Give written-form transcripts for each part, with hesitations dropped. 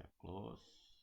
saya close.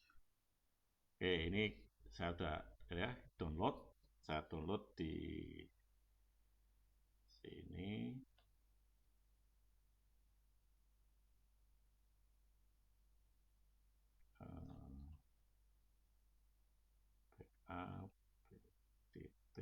Oke, ini saya udah ya download. Saya download di sini. Backup, BTT,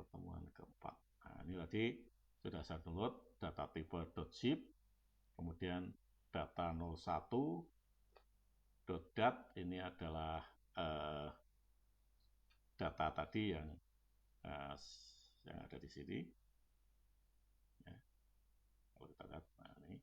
pertemuan keempat. Nah, ini tadi sudah saya download data type.zip, kemudian data 01.dat ini adalah data tadi yang ada di sini. Ya. Kalau kita lihat, nah ini.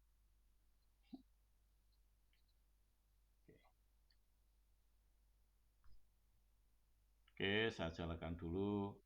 Oke, saya jalankan dulu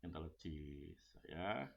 IntelliJ saya.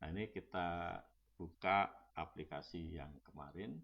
Nah, ini kita buka aplikasi yang kemarin.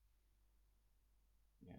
Ya.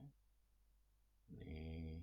Ini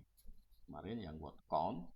kemarin yang word count.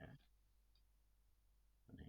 Ya. Ini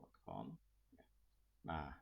word count. Ya. Nah,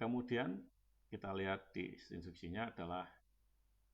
kemudian kita lihat di instruksinya adalah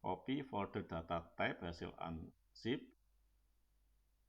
copy folder data type hasil unzip,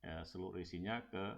ya, seluruh isinya ke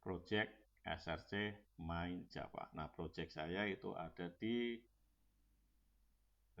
project src main Java. Nah, project saya itu ada di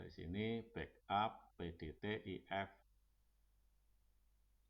sini backup pdt if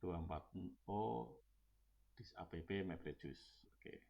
240 disk app MapReduce. Oke,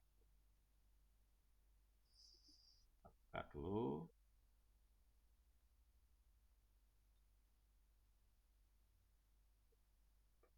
buka dulu.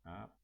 Backup,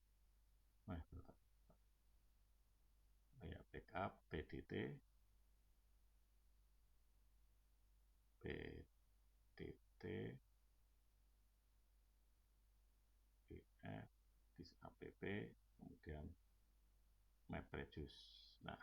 ya, backup pdt if disk app, kemudian MapReduce. Nah,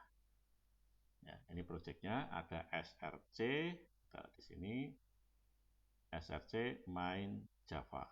ya, ini projectnya ada src, di sini src main Java.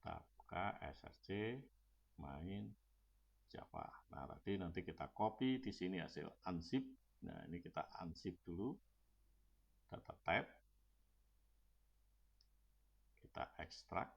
Kita buka src main Java. Nah, nanti kita copy di sini hasil unzip. Nah, ini kita unzip dulu data type. Kita ekstrak.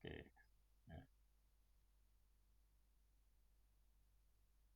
Oke. Ya.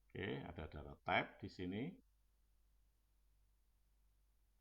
Oke, ada data type di sini.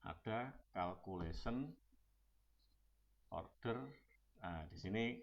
Ada calculation order. Nah, di sini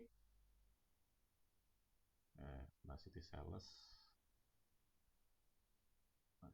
masih di sales.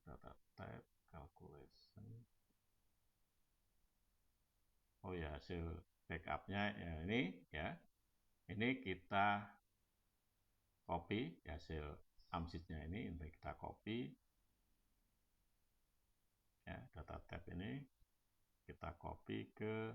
Data type calculation. Oh ya, hasil backupnya ya ini ya. Ini kita copy hasil AMSIT-nya ini kita copy. Ya, data type ini kita copy ke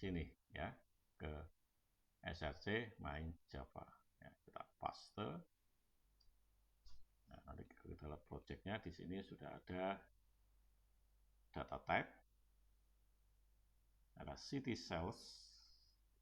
sini ya, ke src main Java. Ya, kita paste. Nah, nanti kita lihat projectnya di sini sudah ada data type, ada city cells,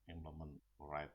implement write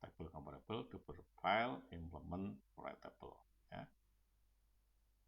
table comparable, double file, implement write table. Ya,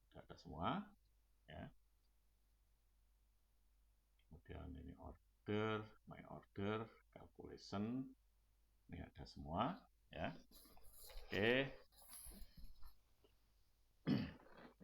sudah ada semua. Ya. Kemudian ini order, my order, calculation, ini ada semua. Ya. Oke.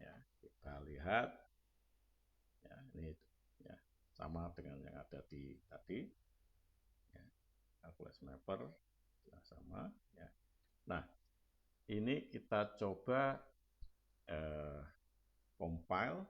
Ya, kita lihat. Ya, ini ya sama dengan yang ada di tadi. Ya, calculation mapper ya, sama. Ya. Nah, ini kita coba compile.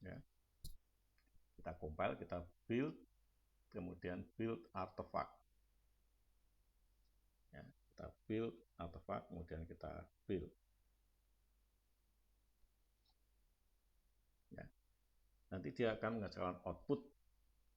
Ya. Kita compile, kita build, kemudian build artifact. Ya, kita build artifact, kemudian kita build. Ya. Nanti dia akan menghasilkan output.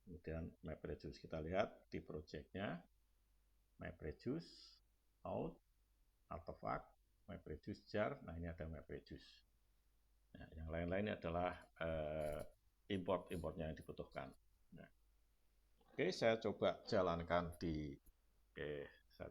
Kemudian MapReduce, kita lihat di projectnya MapReduce, out, artifact, MapReduce jar. Nah, ini ada MapReduce. Nah, yang lain-lain adalah import-importnya yang dibutuhkan. Nah, Oke, saya coba jalankan di saya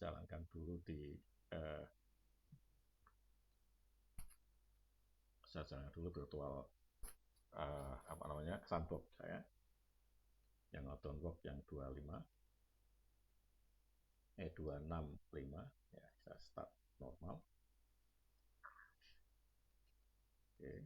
jalankan dulu di eh, saya jalankan dulu virtual apa namanya sandbox saya yang download yang 265 ya, saya start normal. Oke.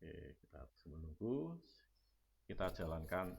Oke, kita harus menunggu. Kita jalankan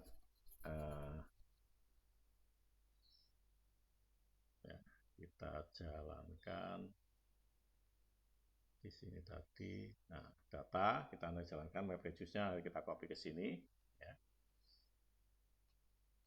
ya, kita jalankan di sini tadi. Nah, data kita jalankan MapReduce-nya kita copy ke sini ya.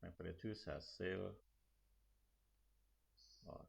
MapReduce hasil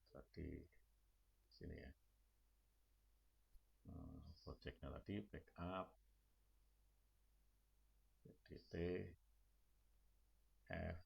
tadi sini ya. Projectnya tadi backup PDT F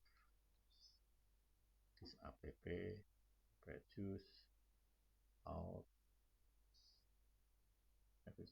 dis app reduce out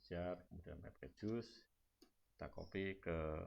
jar kemudian MapReduce kita copy ke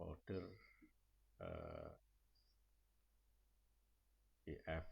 folder EF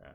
ya,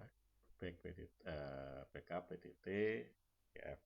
backup PDT EF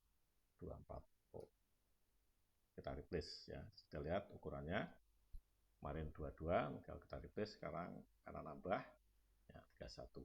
24O kita replace ya. Kita lihat ukurannya kemarin 22, kalau kita replace sekarang karena nambah ya 31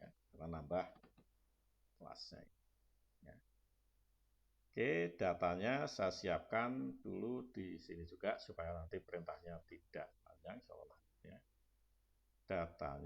ya, karena nambah kelasnya ya. Oke, datanya saya siapkan dulu di sini juga supaya nanti perintahnya tidak panjang seolah ya. Data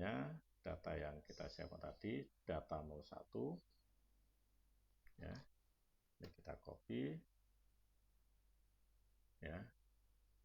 yang kita siapkan tadi data 01 ya. Ini kita copy ya.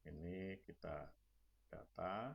Ini kita data.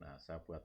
Nah, saya buat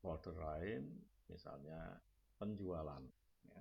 folder lain misalnya penjualan ya.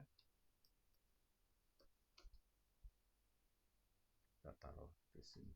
Kita taruh di sini.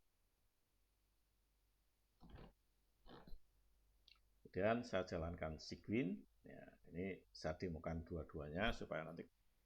Kemudian saya jalankan Sequin ya, ini saya demokan dua-duanya supaya nanti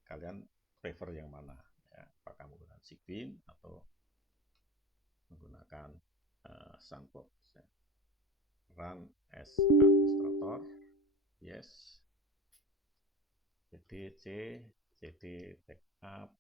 kalian prefer yang mana ya, apakah menggunakan Sequin atau menggunakan Sandbox ya. Run as administrator yes, cd backup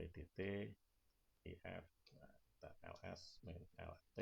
pdt if ls main lt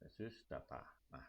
versus data. Nah,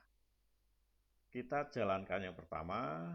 kita jalankan yang pertama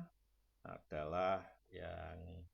adalah yang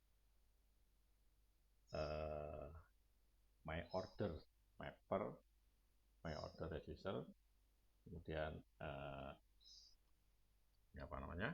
my order mapper, my order reducer, kemudian ini apa namanya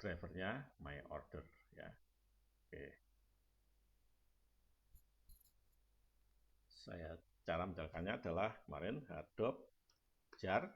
drivernya my order ya. Oke, cara menjalankannya adalah kemarin adopt jar,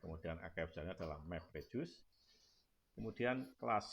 kemudian archive jar-nya adalah MapReduce, kemudian kelas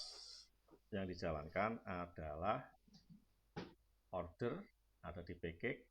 yang dijalankan adalah order, ada di package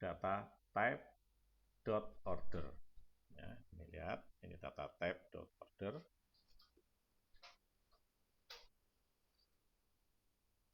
data type dot order ya. Ini lihat, ini data type dot order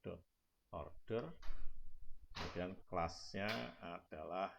dot order, kemudian kelasnya adalah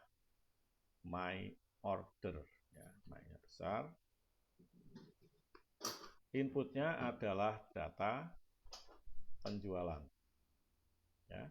my order ya, my-nya besar. Inputnya adalah data penjualan ya.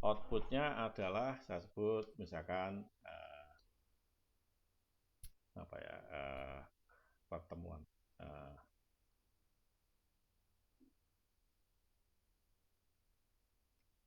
Outputnya adalah saya sebut misalkan apa ya pertemuan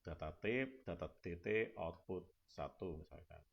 data type, data dt, output 1 misalkan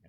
ya.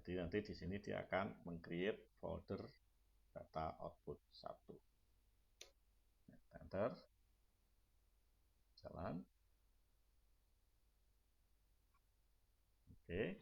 Jadi nanti di sini dia akan meng-create folder data output 1 enter jalan. Oke,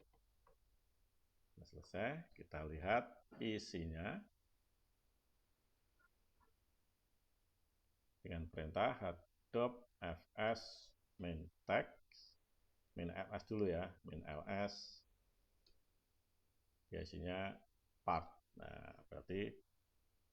sudah selesai. Kita lihat isinya dengan perintah adopt fs main text min ls dulu ya, min ls biasanya part. Nah, berarti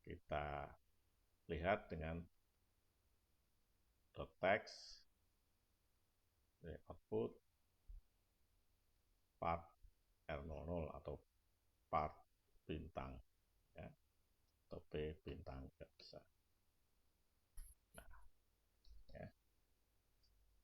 kita lihat dengan text output part R00 atau part bintang ya, atau P bintang juga bisa. Nah, ya.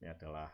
Ini adalah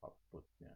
outputnya.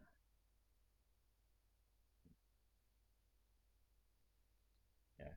Ya.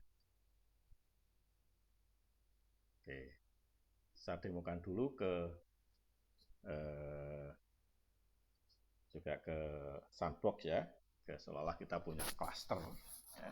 Oke, saya demokan dulu juga ke sandbox ya, seolah kita punya cluster. Ya.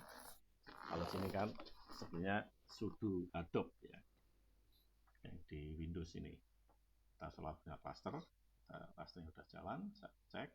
Kalau sini kan sebenarnya sudo Adobe ya, yang di Windows ini. Kita seolah punya cluster, clusternya sudah jalan, saya cek.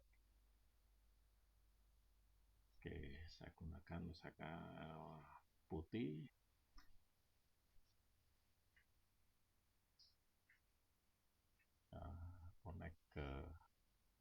Oke, saya gunakan misalkan putih. Connect ke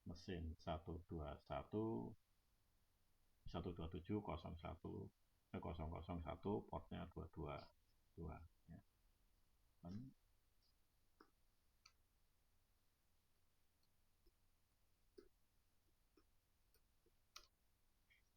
mesin 127.01 portnya 222 ya.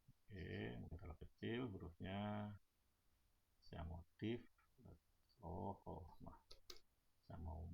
Oke, mungkin terlalu kecil hurufnya, saya modif. Saya mau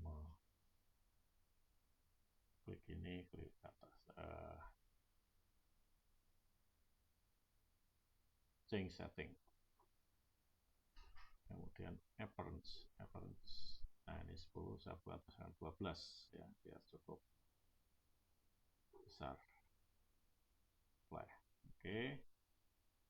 klik ini, klik atas change setting, kemudian appearance. Nah, ini 10 saya buat dengan 12 ya, biar cukup besar. Play. Oke,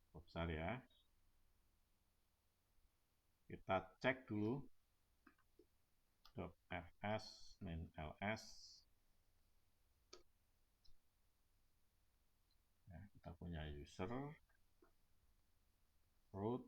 cukup besar ya. Kita cek dulu .fs min ls ya, kita punya user root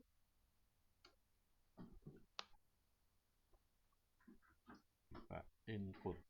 input.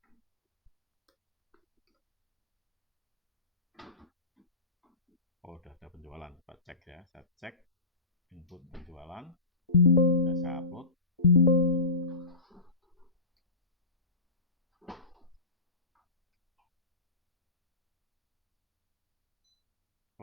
Oh, udah ada penjualan. Kita cek ya, saya cek input penjualan, sudah saya upload.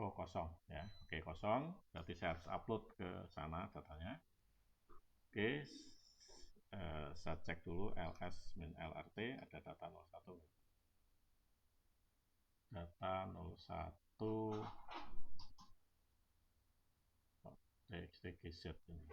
Oh, kosong ya. Oke, kosong. Berarti saya harus upload ke sana datanya. Oke, saya cek dulu ls min lrt, ada data 01. Data 01 txt ini.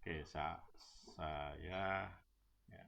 Oke, saya ya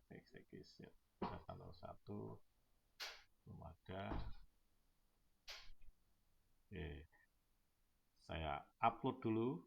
txt data 01 belum ada. Oke, saya upload dulu,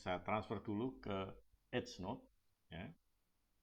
saya transfer dulu ke EdgeNote ya,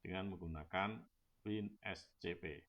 dengan menggunakan WinSCP.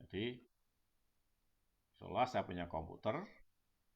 Jadi seolah saya punya komputer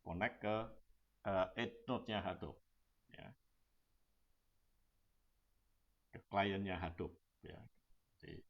connect ke EdgeNote-nya Hadoop ya, ke kliennya Hadoop ya. Jadi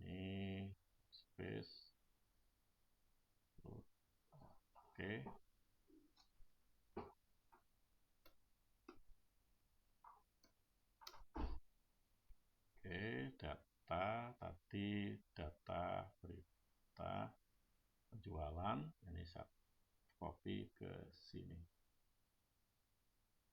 ini space. Oke. Oke, data tadi, data berita penjualan, ini saya copy ke sini.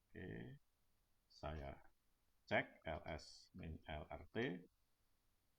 Oke, saya cek ls min lrt,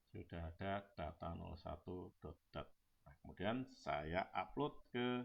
sudah ada data 01.dat. Nah, kemudian saya upload ke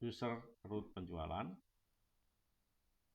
user root penjualan,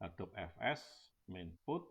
Adobe FS, main put,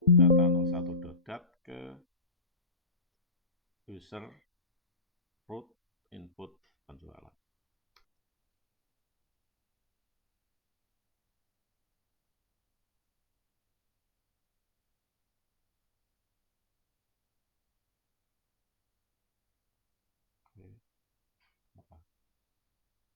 data 01.dat ke user root input penjualan.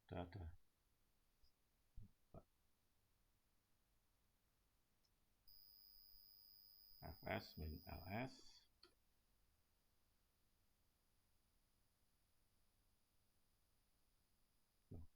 Sudah ada. fs min ls.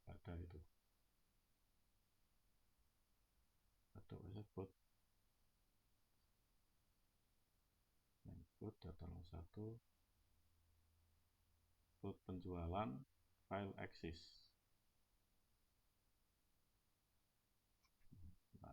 Ada itu. Atau sebut input data 01 input penjualan file axis. Nah,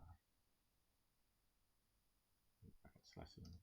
pakai slash ini.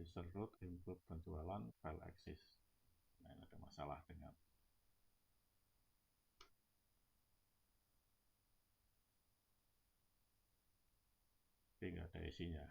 User root input penjualan file axis. Nah, ini ada masalah dengan tapi nggak ada isinya.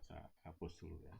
Saya hapus dulu ya.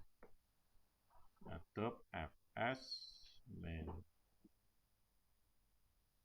Adobe fs min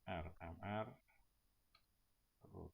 rmr root.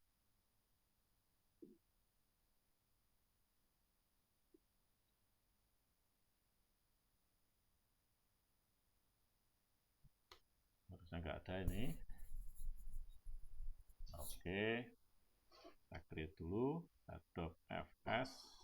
Harusnya nggak ada ini. Oke, kita create dulu Adobe fs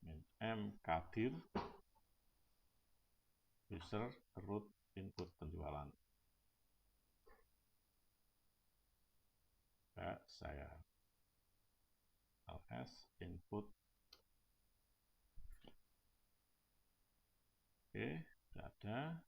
min mkadir user root input penjualan. Saya ls input. Oke, sudah ada.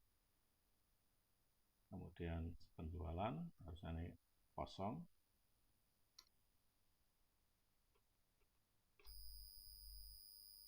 Kemudian penjualan harusnya ini kosong.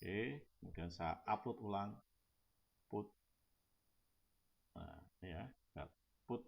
Oke, kemudian saya upload ulang put. Nah, ini ya, put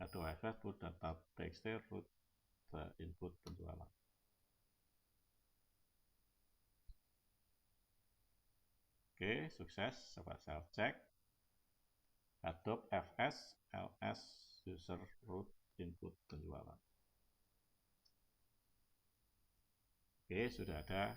Adobe fs put data txt root input penjualan. Oke, sukses. Coba saya cek. Adobe fs ls user root input penjualan. Oke, sudah ada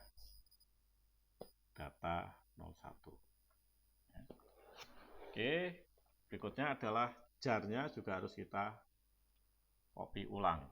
data 01. Oke, berikutnya adalah jar-nya juga harus kita copy ulang.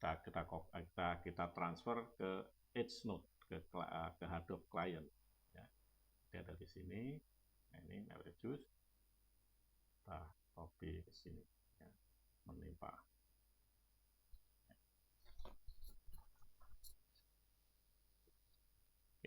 Kita transfer ke EdgeNote, ke Hadoop client. Ya. Ada di sini. Nah, ini MapReduce. Kita copy ke sini. Ya. Menimpa.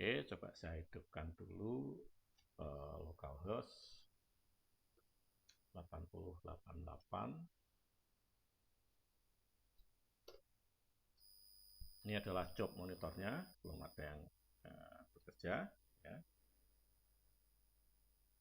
Oke, coba saya hidupkan dulu localhost 8088. Ini adalah job monitornya, belum ada yang bekerja. Ya.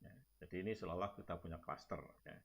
Ya, jadi ini seolah-olah kita punya cluster. Ya.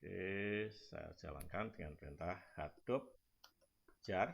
Oke, saya jalankan dengan perintah Hadoop jar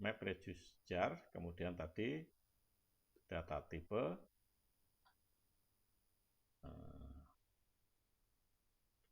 MapReduce jar, kemudian tadi data tipe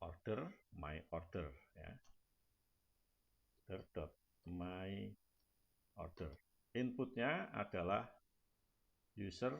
order my order ya. Order.my order. Inputnya adalah user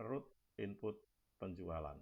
root input penjualan.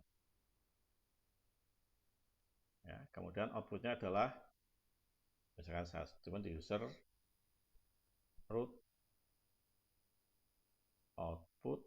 Ya, kemudian outputnya adalah misalkan saya cuma di user root output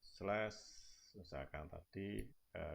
slash misalkan tadi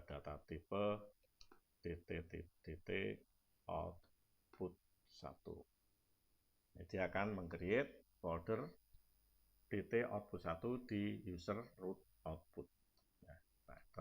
data tipe dt output 1. Dia akan meng-create folder dt output 1 di user root output. Ya, kita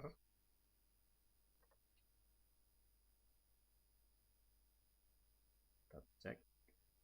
cek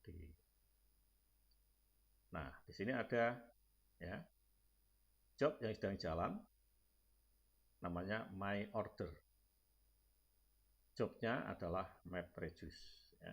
di. Nah, di sini ada ya job yang sedang jalan, namanya my order. Jobnya adalah MapReduce. Ya.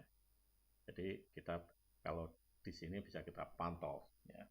Jadi kita kalau di sini bisa kita pantau, ya.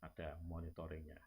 Ada monitoringnya.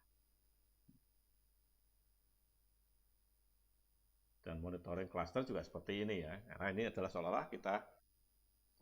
Dan monitoring cluster juga seperti ini ya, karena ini adalah seolah-olah kita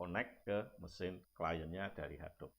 connect ke mesin kliennya dari Hadoop.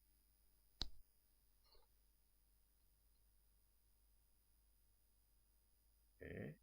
Oke,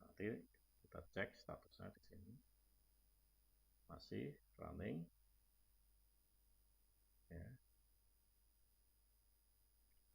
nanti cek statusnya di sini masih running ya.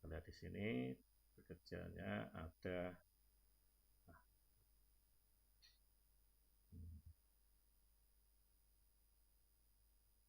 Lihat di sini bekerjanya ada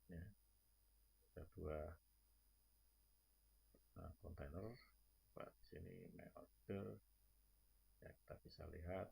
ya, ada 2 kontainer. Di sini my order ya, kita bisa lihat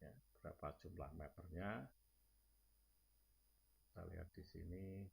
ya, berapa jumlah mappernya. Kita lihat di sini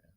ya,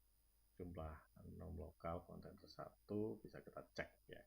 jumlah non lokal kontainer 1 bisa kita cek ya.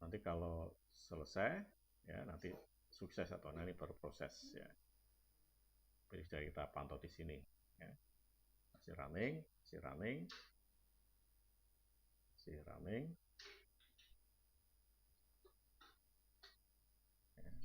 Nanti kalau selesai ya, nanti sukses atau ini baru proses ya. Jadi sudah kita pantau di sini ya. Masih running ya,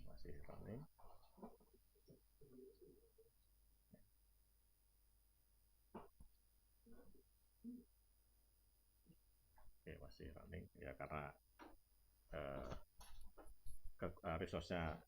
masih running. Oke, masih running ya, karena resource-nya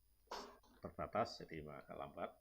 terbatas jadi agak lambat.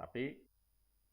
Tapi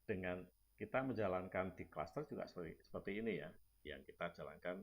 dengan kita menjalankan di cluster juga seperti ini ya, yang kita jalankan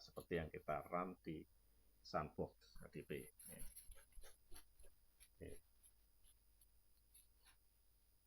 seperti yang kita run di Sandbox HDP.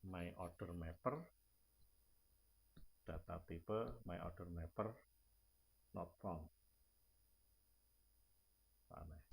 My order mapper, data tipe my order mapper not found. Aneh.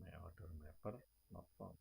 My order mapper not found.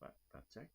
Kita cek.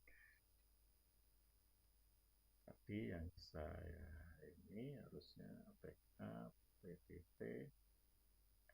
Tapi yang saya ini harusnya backup PPT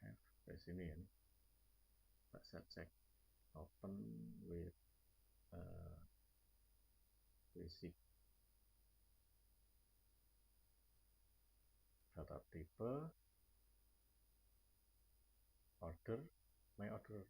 F di sini ya. Saya cek open with basic data tipe order my order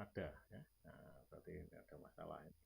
ada ya. Nah, berarti ini ada masalah ini.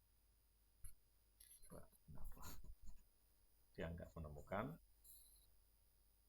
Dia nggak menemukan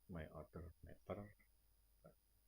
my order mapper.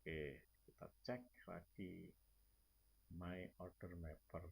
Oke, kita cek lagi my order mapper.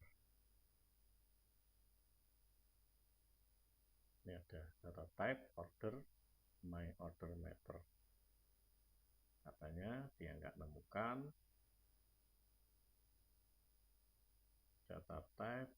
Ini ada data type order my order mapper. Katanya dia nggak menemukan data type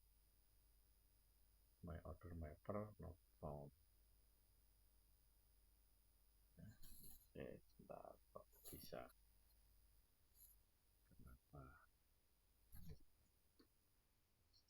my order mapper not found. Sebentar, kok bisa? Kenapa?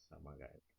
Sama nggak ini?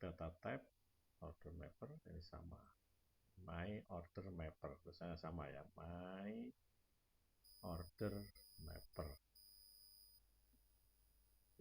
Data type order mapper ini sama. My order mapper, tulisannya sama ya. My order mapper.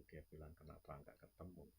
Dia bilang kenapa nggak ketemu?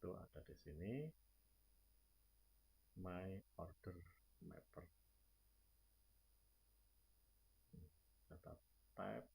Itu ada di sini. My order mapper. Data type.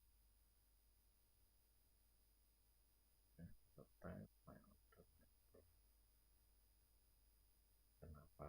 Data type my order mapper. Kenapa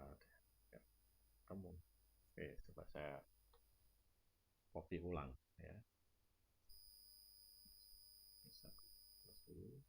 dia nggak ketemu? Oke, coba saya copy ulang ya. Bisa close dulu.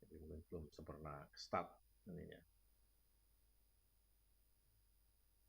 Jadi mungkin belum sempurna start ininya.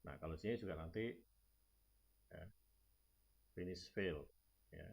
Nah, kalau sini juga nanti ya, finish fail ya,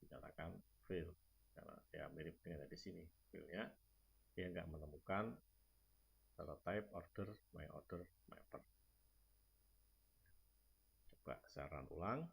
dinyatakan fail karena ya mirip dengan di sini failnya, dia nggak menemukan data type order my order mapper. Coba saya run ulang.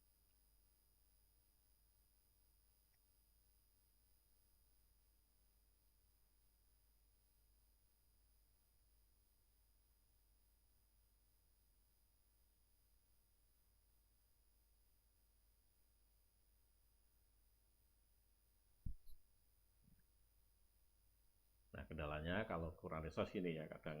kendalanya kalau kurang resource ini ya, kadang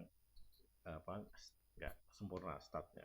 nggak sempurna startnya.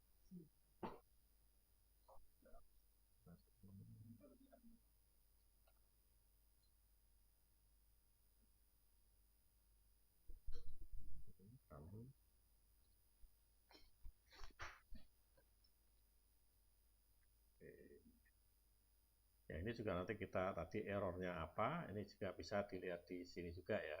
Ya, ini juga nanti kita tadi errornya apa, ini juga bisa dilihat di sini juga ya,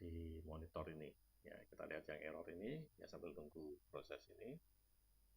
di monitor ini. Ya, kita lihat yang error ini, ya sambil tunggu proses ini.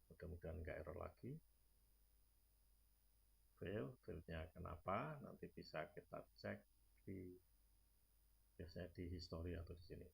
Mudah-mudahan nggak error lagi. Failnya kenapa? Nanti bisa kita cek di biasanya di history atau di sini.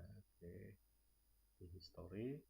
Oke, di history.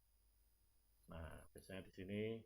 Nah, biasanya di sini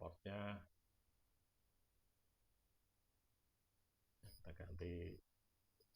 portnya kita ganti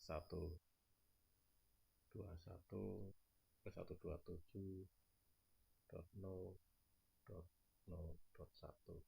127.1.0.0.1.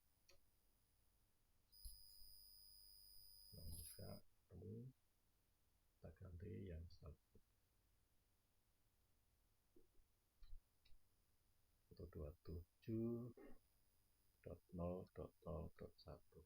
Nah, bisa ketemu, kita ganti yang 127.0.0.1.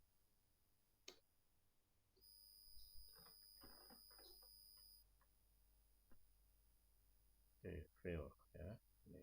Oke, fail ya. Ini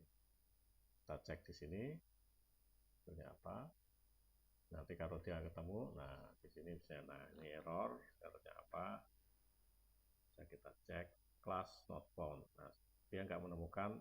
kita cek di sini punya apa. Nanti kalau dia ketemu, nah di sini bisa, nah ini errornya apa? Bisa kita cek class not found. Nah, dia nggak menemukan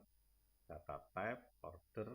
data type order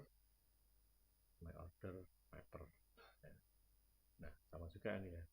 my order mapper. Ya. Nah, sama juga ini ya.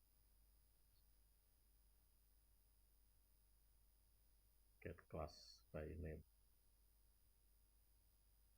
Get class by name.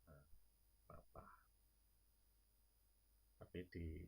Nah, apa? Tapi di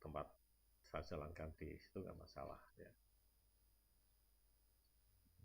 tempat saya jalankan di situ nggak masalah ya.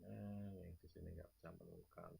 Nah, yang di sini nggak bisa menemukan.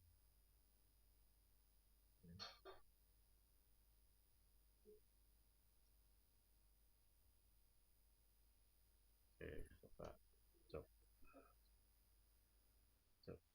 Oke, coba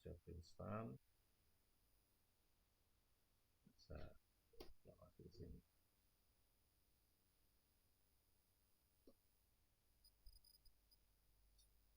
job instan bisa lewat di sini.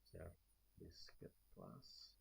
Share this get class.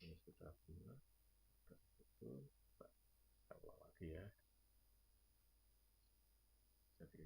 Ini sudah benar, sudah betul. Kita ulang lagi ya. Jadi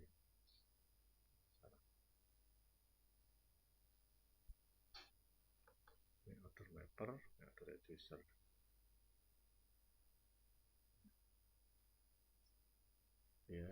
ini order mapper, order reducer. Ya,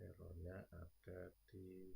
errornya ada di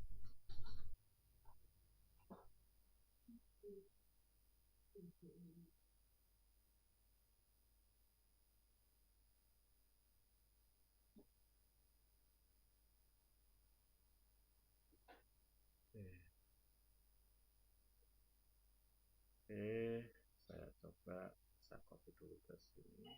saya coba saya copy dulu ke sini.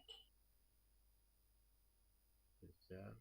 Kejar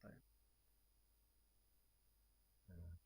type. Nah,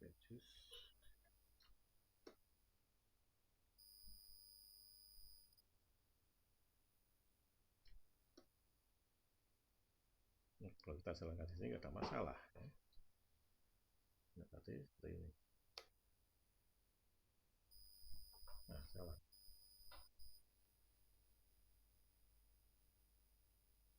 reduce. Nah, kalau kita jalankan di sini nggak ada masalah ya. Nah, tadi seperti ini. Nah, jalan.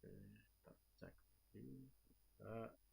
Oke, kita cek lagi.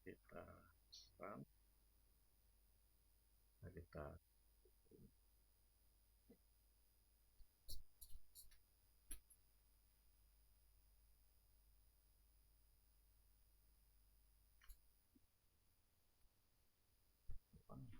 Kita run. Nah, kita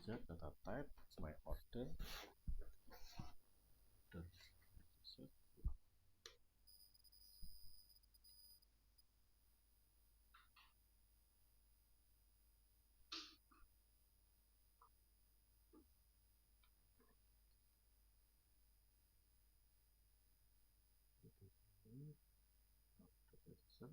set data type my order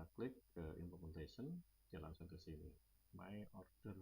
Kita klik ke implementation, dia langsung ke sini. My order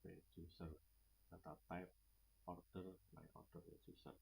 reducer, data type order, my order reducer.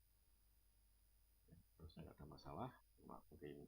Ya, terusnya nggak ada masalah, cuma mungkin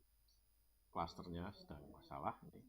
klasternya sedang masalah ini.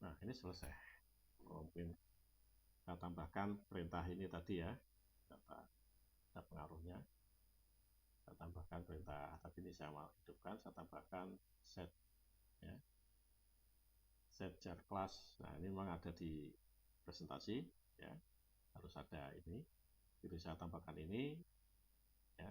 Nah, ini selesai. Mungkin kita tambahkan perintah ini tadi ya, data pengaruhnya. Saya tambahkan perintah tadi ini, saya mau hidupkan, saya tambahkan set ya, set jar class. Nah, ini memang ada di presentasi ya, harus ada ini. Jadi saya tambahkan ini ya,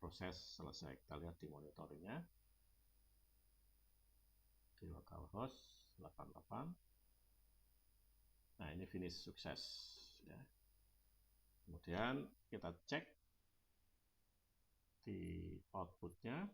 proses selesai. Kita lihat di monitoringnya, di localhost 88. Nah, ini finish sukses ya. Kemudian kita cek di outputnya,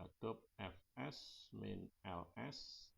Adobe FS min ls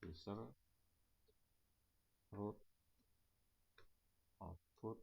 user root output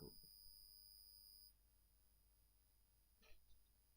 1.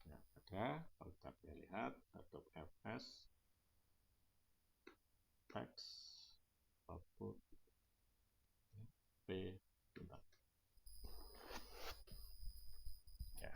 Ya, ada. Kalau kita bisa lihat Adobe FS text output P bintang. Ya,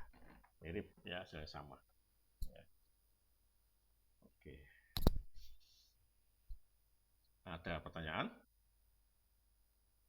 mirip ya, hasilnya sama ya. Oke, ada pertanyaan?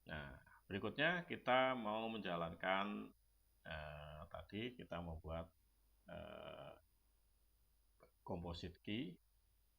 Nah, berikutnya kita mau menjalankan tadi kita membuat composite key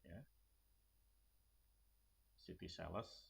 ya, city sales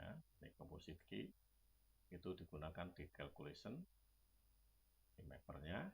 ya, ini composite key itu digunakan di calculation, ini mappernya,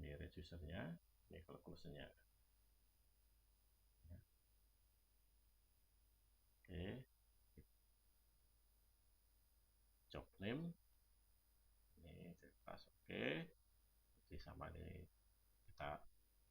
ini reducernya, ini calculationnya ya. Oke, job name ini pas oke. Jadi sama ini kita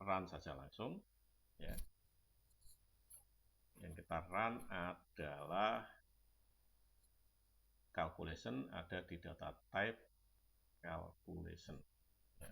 run saja langsung ya. Yang kita run adalah calculation, ada di data type calculation ya.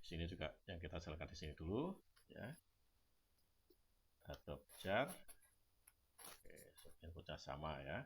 Di sini juga yang kita jalankan di sini dulu ya. Adobe jar, oke, inputnya sama ya.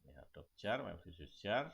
Ini Adobe jar, MapReduce jar,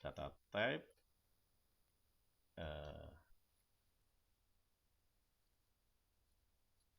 data type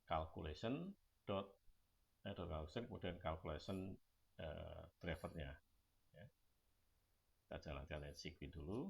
calculation dot calculation, kemudian calculation drivernya ya. Kita jalankan execute dulu,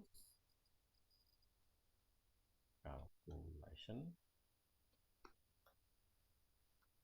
calculation,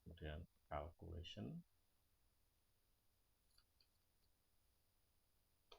kemudian calculation,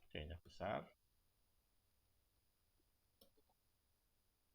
C-nya besar,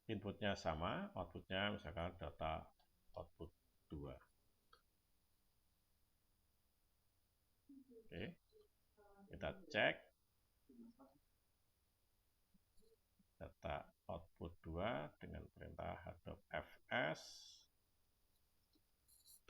inputnya sama, outputnya misalkan data output 2. Oke, kita cek data output 2 dengan perintah Adobe FS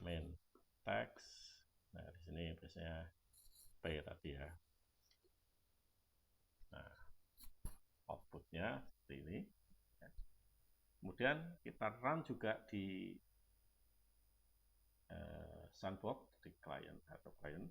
main text. Nah, di sini biasanya P tadi ya. Nah, outputnya seperti ini. Kemudian kita run juga di sandbox di client atau client.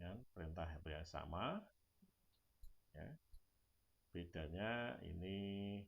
Ya, perintah yang sama. Ya. Bedanya ini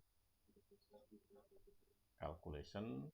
calculation,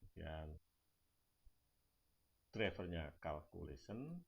kemudian drivernya calculation,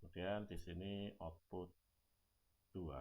kemudian di sini output 2.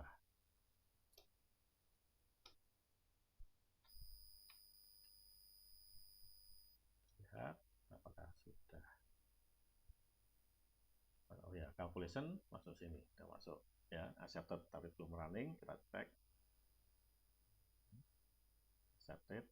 Lihat apakah sudah. Oh ya, calculation masuk sini, sudah masuk ya, accepted tapi belum running. Kita cek accepted,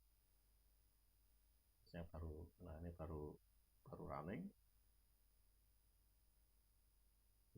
Saya baru, nah ini baru running,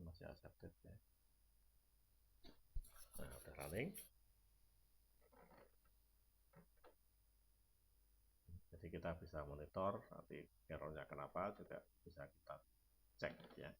masih accepted ya. Nah, udah running. Jadi kita bisa monitor nanti errornya kenapa, juga bisa kita cek ya.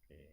Oke.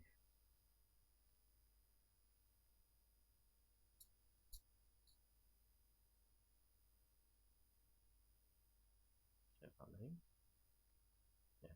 Saya running. Ya.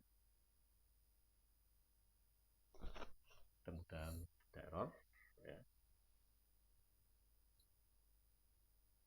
Mudah-mudahan ada error ya.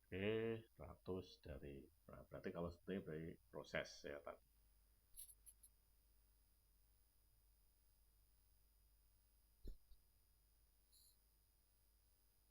Oke, 100 dari, nah berarti kalau seperti dari proses ya tadi.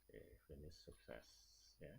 Oke, finish sukses ya.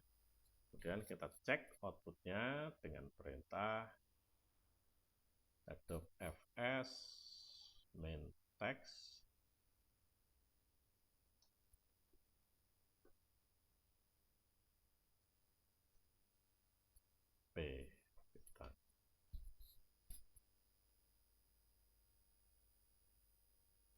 Kemudian kita cek outputnya dengan perintah Adobe fs main text p.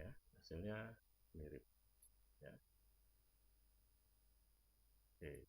Ya, hasilnya mirip ya. Oke.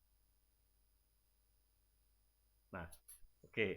Nah, oke,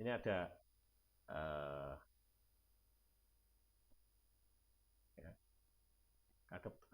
ini ada ya,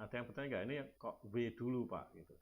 ada yang bertanya nggak, ini kok W dulu Pak gitu.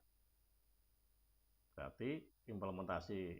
Berarti implementasi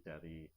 dari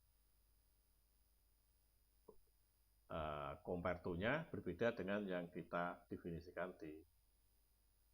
compare to-nya berbeda dengan yang kita definisikan di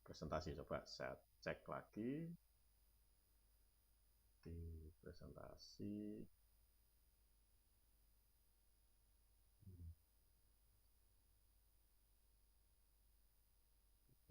presentasi. Coba saya cek lagi di presentasi.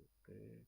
Oke.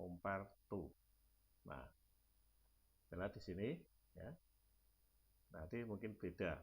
Compare to. Nah, karena di sini ya, nanti mungkin beda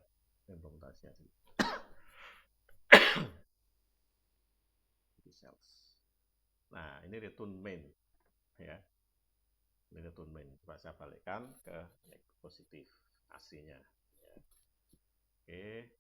implementasinya di cells. Nah, ini return main ya. Ini return main. Coba saya balikkan ke positif aslinya. Ya. Oke,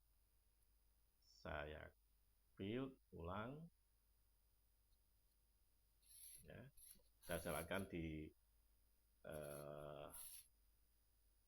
saya build ulang. Ya. Saya jalankan di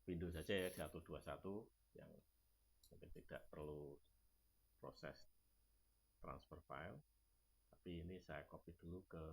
Windows saja ya, di 121 yang mungkin tidak perlu proses transfer file, tapi ini saya copy dulu ke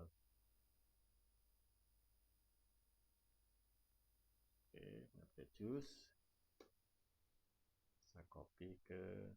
MapReduce, saya copy ke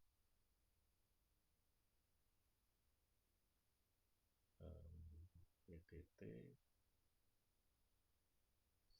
PDT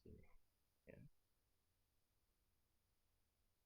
sini ya.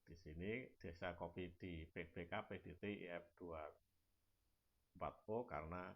Di sini saya copy di PBK PDT IF240 karena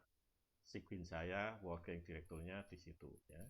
sequence saya working directory-nya di situ ya.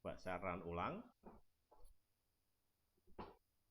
Coba saya run ulang.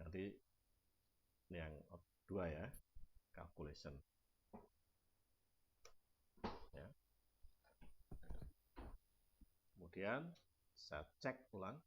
Nanti ini yang dua ya, calculation. Ya. Kemudian saya cek ulang.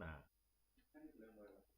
Nah,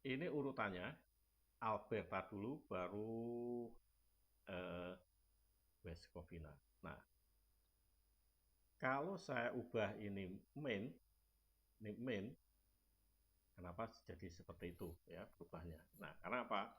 ini urutannya Alberta dulu, baru West Covina. Nah, kalau saya ubah ini main, kenapa jadi seperti itu ya berubahnya? Nah, karena apa?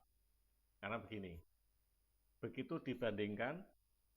Karena begini, begitu dibandingkan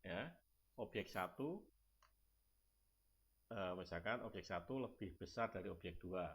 ya, objek 1, misalkan objek 1 lebih besar dari objek 2,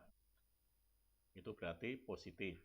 itu berarti positif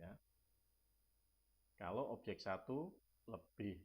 ya. Kalau objek 1 lebih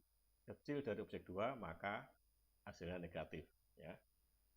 kecil dari objek 2, maka hasilnya negatif ya.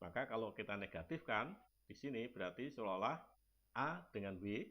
Maka kalau kita negatifkan di sini berarti seolah-olah A dengan B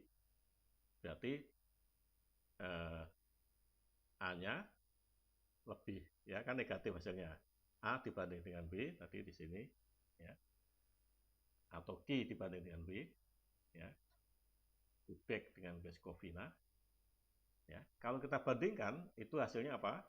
berarti A-nya lebih ya, kan negatif hasilnya. A dibanding dengan B tadi di sini ya. atau Q dibanding dengan W, ya, Quebec dengan West Covina, ya. Kalau kita bandingkan, itu hasilnya apa?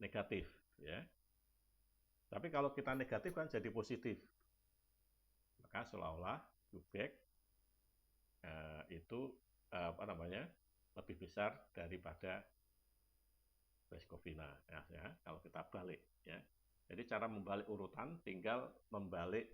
Negatif, ya. Tapi kalau kita negatif kan jadi positif, maka seolah-olah Quebec itu apa namanya lebih besar daripada West Covina, ya, kalau kita balik, ya. Jadi cara membalik urutan tinggal membalik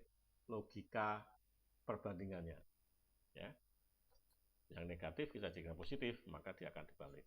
logika perbandingannya, ya. Yang negatif kita jadikan positif, maka dia akan dibalik.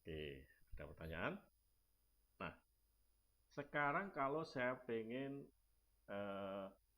Oke, ada pertanyaan? Nah, sekarang kalau saya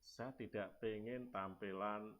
saya tidak pengen tampilan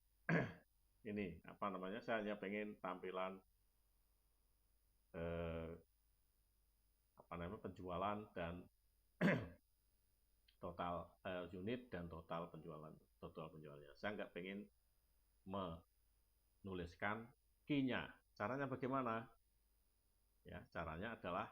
ini, apa namanya, saya hanya pengen tampilan apa namanya, penjualan dan total unit dan total penjualannya. Saya nggak pengen menuliskan key-nya. Caranya bagaimana? Ya, caranya adalah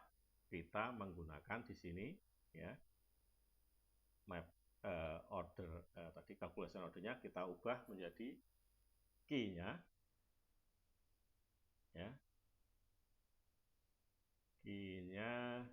kita menggunakan di sini, ya, map order tadi calculation ordernya kita ubah menjadi key-nya, ya. Key-nya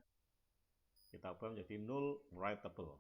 kita ubah menjadi null writable.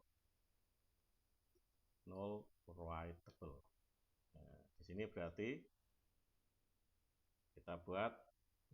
Null writable. Nah, di sini berarti kita buat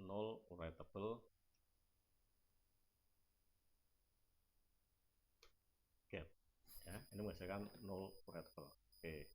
null writable get, ya. Ini menghasilkan null writable. Oke.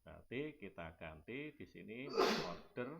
Berarti kita ganti di sini order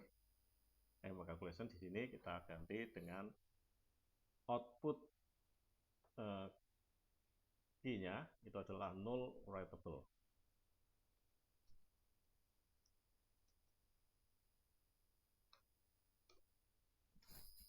calculation, di sini kita ganti dengan output key-nya itu adalah null writable.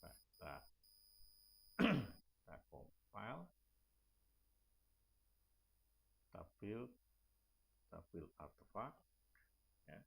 Nah, kita compile, kita build artifact, ya.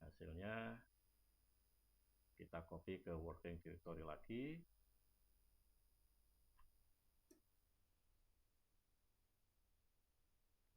Hasilnya kita copy ke working directory lagi,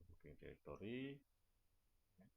working directory, ya.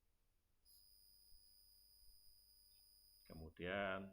Kemudian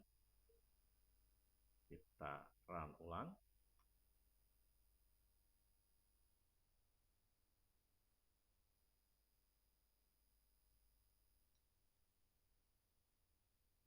kita run ulang.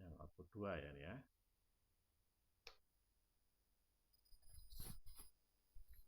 Yang output 2 ya.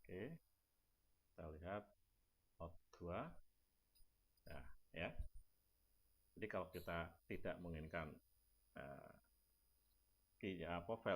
Oke, kita lihat output 2. Nah, ya. Jadi kalau kita tidak menginginkan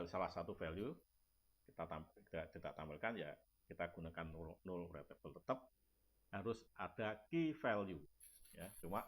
salah satu value kita tampilkan, ya kita gunakan null writable. Tetap harus ada key value, ya. Cuma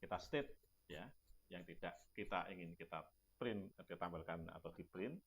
kita state, ya, yang tidak kita ingin kita print, kita tampilkan atau di print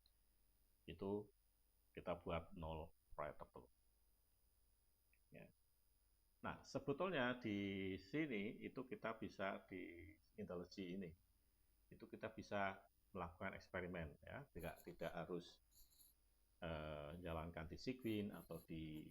itu kita buat null writable, ya. Nah, sebetulnya di sini itu kita bisa di IntelliJ ini itu kita bisa melakukan eksperimen, ya. Tidak harus jalankan di Sequin atau di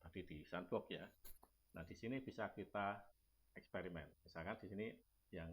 tadi di Sandbox, ya. Nah, di sini bisa kita eksperimen. Misalkan di sini yang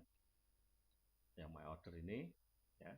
my order ini, ya.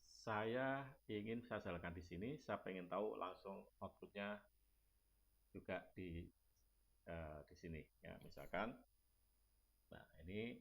Saya jalankan di sini, saya pengen tahu langsung outputnya juga di sini, ya. Misalkan, nah ini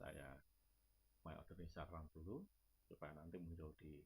saya my order ini saya run dulu supaya nanti muncul di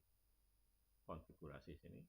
konfigurasi sini.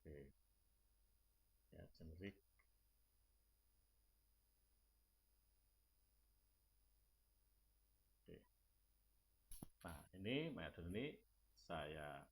Oke, ya, generic. Oke. Nah, ini my order ini saya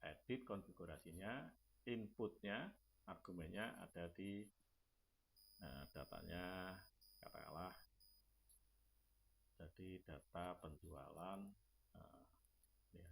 edit konfigurasinya, inputnya, argumennya ada di datanya, katakanlah jadi data penjualan, ya,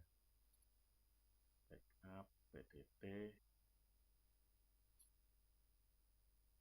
backup, PDT,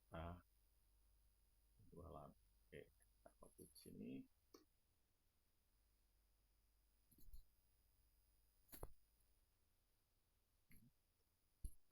data sini.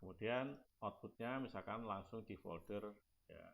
Kemudian outputnya misalkan langsung di folder ya,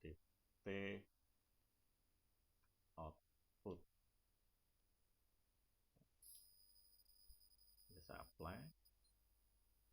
dt output. Bisa apply.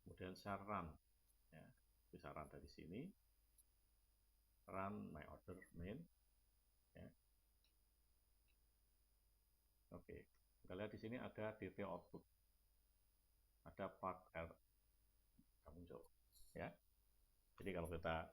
Kemudian saya run. Ya, bisa run dari sini. Run my order main. Ya. Oke, kita lihat di sini ada dt output. Ada part R muncul. Ya. Jadi kalau kita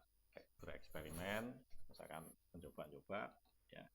bereksperimen, misalkan mencoba-coba, ya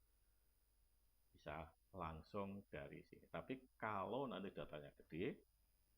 bisa langsung dari sini. Tapi kalau nanti datanya gede,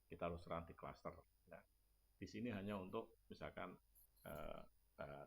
kita harus run di cluster. Nah, di sini hanya untuk misalkan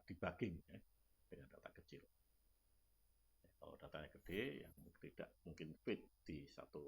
debugging ya, dengan data kecil. Ya, kalau datanya gede, yang tidak mungkin fit di satu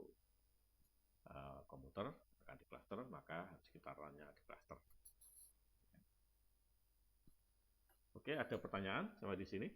komputer, akan di cluster, maka harus kita run-nya di cluster. Oke, ada pertanyaan sampai di sini?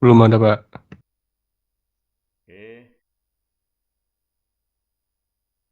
Belum ada, Pak. Oke.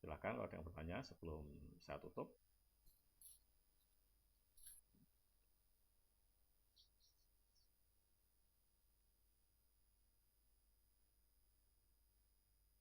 Silakan kalau ada yang bertanya sebelum saya tutup.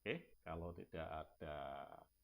Oke, kalau tidak ada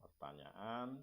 pertanyaan,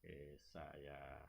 oke, saya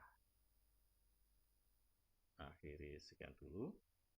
akhiri sekian dulu.